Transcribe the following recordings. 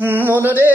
মনরে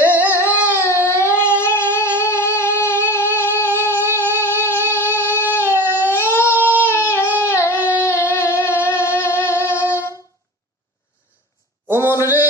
ও মনরে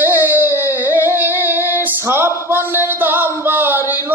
সব পণ্যের দাম বাড়িল,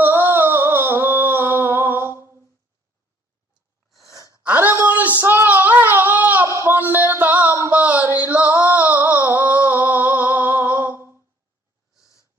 আরে মন সব পণ্যের দাম বাড়িল।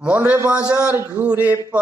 মনে বাজার ঘুরে পাই,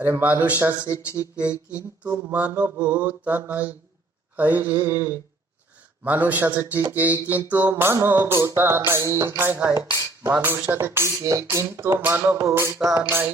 আরে মানুষ আছে ঠিকই কিন্তু মানবতা নাই। হায় রে, মানুষ আছে ঠিকই কিন্তু মানবতা নাই। হায় হায়, মানুষ আছে ঠিকই কিন্তু মানবতা নাই।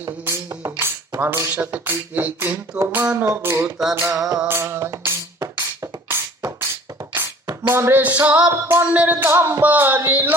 মানুষ আছে ঠিকই কিন্তু মানবতা নাই। মনে সব পণ্যের দাম বাড়িল,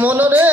মনরে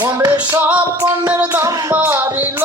মনে সব পণ্যের দাম বাড়িল।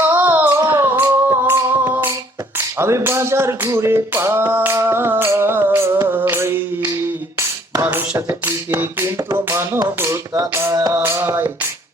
আমি বাজার ঘুরে পাই, মানুষ সাথে ঠিকই কিন্তু মানবতা নাই।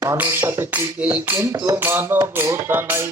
মানুষ সাথে ঠিকই কিন্তু মানবতা নাই।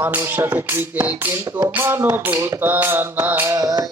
মানুষ সাথে ঠিকই কিন্তু মানবতা নাই।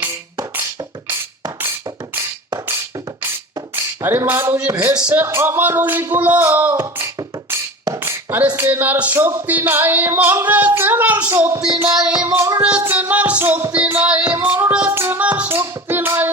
আরে মানুষ ভেসে অমানুষ গুলো, আরে চেনার শক্তি নাই মনরে, চেনার শক্তি নাই মনরে, চেনার শক্তি নাই মনরে, চেনার শক্তি নাই।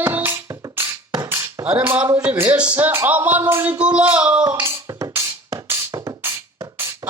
আরে মানুষ ভেসে অমানুষ গুলো,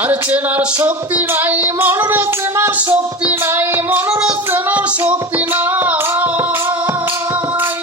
আরে চেনার শক্তি নাই মনরে, চেনার শক্তি নাই মনরে, চেনার শক্তি নাই।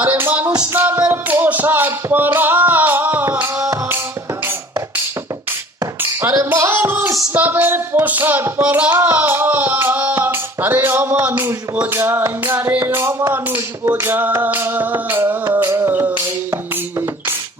আরে মানুষ নামের পোশাক পরা, আরে মানুষ নামের পোশাক পরা, আরে অমানুষ বোঝাই, আরে অমানুষ বোঝাই।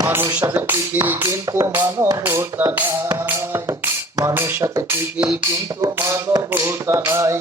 মানুষ সাথে ঠিকই কিন্তু মানবতা নাই। মানুষ সাথে ঠিকই কিন্তু মানবতা নাই।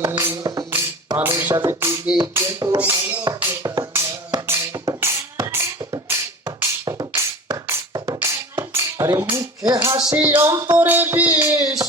মানুষ সাথে ঠিকই কিন্তু আরে মুখে হাসি অন্তরে বিষ,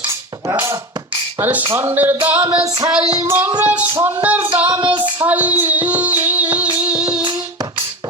আরে স্বর্ণের দামে ছাই মনরে, স্বর্ণের দামে ছাই।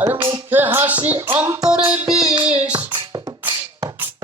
আরে মুখে হাসি অন্তরে বিষ,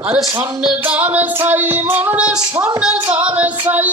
আরে স্বর্ণের দামে ছাই মনরে, স্বর্ণের দামে ছাই।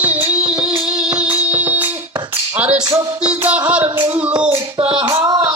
আরে শক্তি যাহার মূল্য তাহার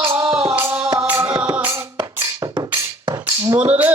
মনরে।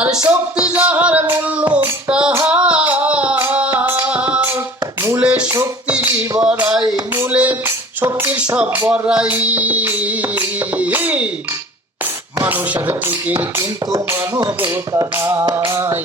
আরে শক্তি যাহার মূল্য তাহার, মূলে শক্তি বড়াই, মূলে শক্তির সব বড়াই। মানুষ সাথে ঠিকই কিন্তু মানবতা নাই।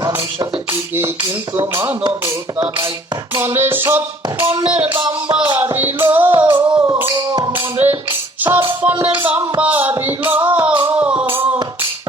মানুষ সাথে ঠিকই কিন্তু মানবতা নাই। মনে সব পণ্যের দাম বাড়িল, মনে সব পণ্যের দাম বাড়িল।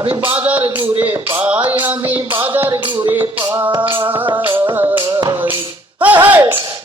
আমি বাজার ঘুরে পাই, আমি বাজার ঘুরে পাই।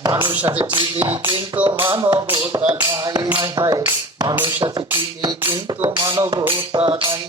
মানুষ সাথে ঠিকই কিন্তু মানবতা নাই। হায় হায়, মানুষ সাথে ঠিকই কিন্তু মানবতা নাই।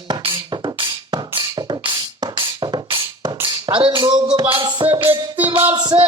আরে লোক বাড়ছে, ব্যক্তি বাড়ছে,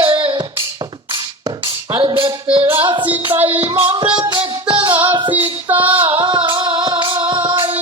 আরে দেখতে রাখি তাই মনরে, দেখতে রাখি তাই।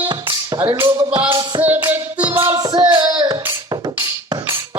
আরে লোক বাড়ছে, ব্যক্তি বাড়ছে,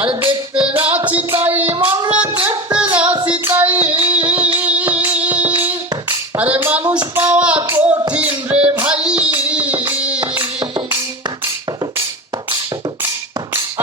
আরে দেখতে রাখি তাই মনরে, দেখতে রাখি তাই। আরে মানুষ পাওয়া কঠিন রে ভাই,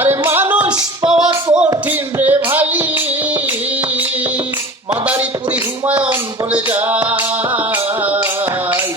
আরে মানুষ পাওয়া কঠিন রে ভাই। মাদারীপুরি হুমায়ুন বলে যায়,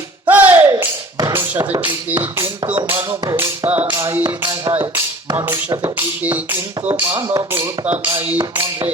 মানুষ সাথে ঠিকই কিন্তু মানবতা নাই। হায় হায়, মানুষ সাথে ঠিকই কিন্তু মানবতা নাই মনে।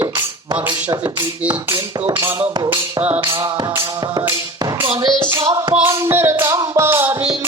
মানুষ সাথে ঠিকই কিন্তু মানবতা নাই মনে। সব পণ্যের দাম বাড়িল,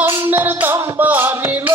পণ্যের দাম বাড়িল,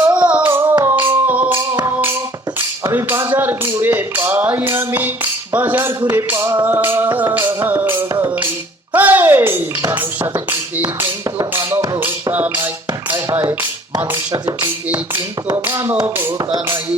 আমি বাজার ঘুরে পাই, আমি বাজার ঘুরে পাই। হেই! মানুষ সাথে ঠিকই কিন্তু মানবতা নাই, হায় হায়, মানুষ সাথে ঠিকই কিন্তু মানবতা নাই।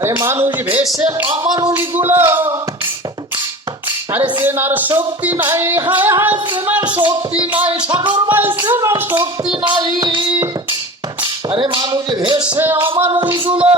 আরে মানুষ ভেসে অমানুষ গুলো, আরে সেনার শক্তি নাই, হায় হায়, সেনার শক্তি নাই, সাগর ভাই সেনার শক্তি নাই। আরে মানুষ ভেসে অমানুষ গুলো,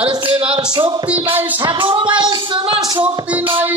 আরে সেনার শক্তি নাই, সাগর ভাই সেনার শক্তি নাই,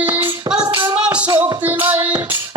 আরে সেনার শক্তি নাই।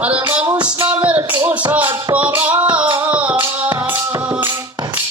আরে মানুষ নামের পোশাক পরা,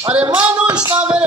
আরে মানুষ নামের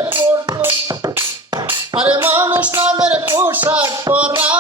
আরে মানুষ নামের পোশাক পরা,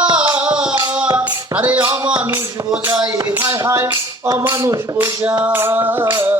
আরে অমানুষ বোঝাই, হায় হায়, অমানুষ বোঝাই।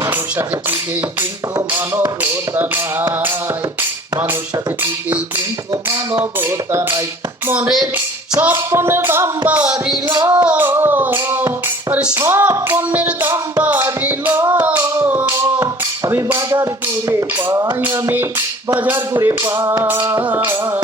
মানুষ সাথে ঠিকই কিন্তু মানবতা নাই, মানুষ সাথে ঠিকই কিন্তু মানবতা নাই। মনে সব পণ্যের দাম বাড়িল, আরে সব পণ্যের দাম বাড়িল, আমি বাজার ঘুরে পাই, আমি বাজার ঘুরে পাই।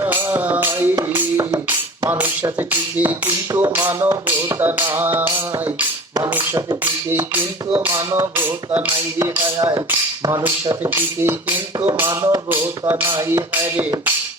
মানুষ সাথে ঠিকই কিন্তু মানবতা নাই, মানুষ সাথে ঠিকই কিন্তু মানবতা নাই, হায় হায়, মানুষ সাথে ঠিকই কিন্তু মানবতা নাই, হায় রে,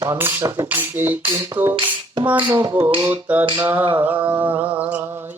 মানুষ সাথে ঠিকই কিন্তু মানবতা নাই।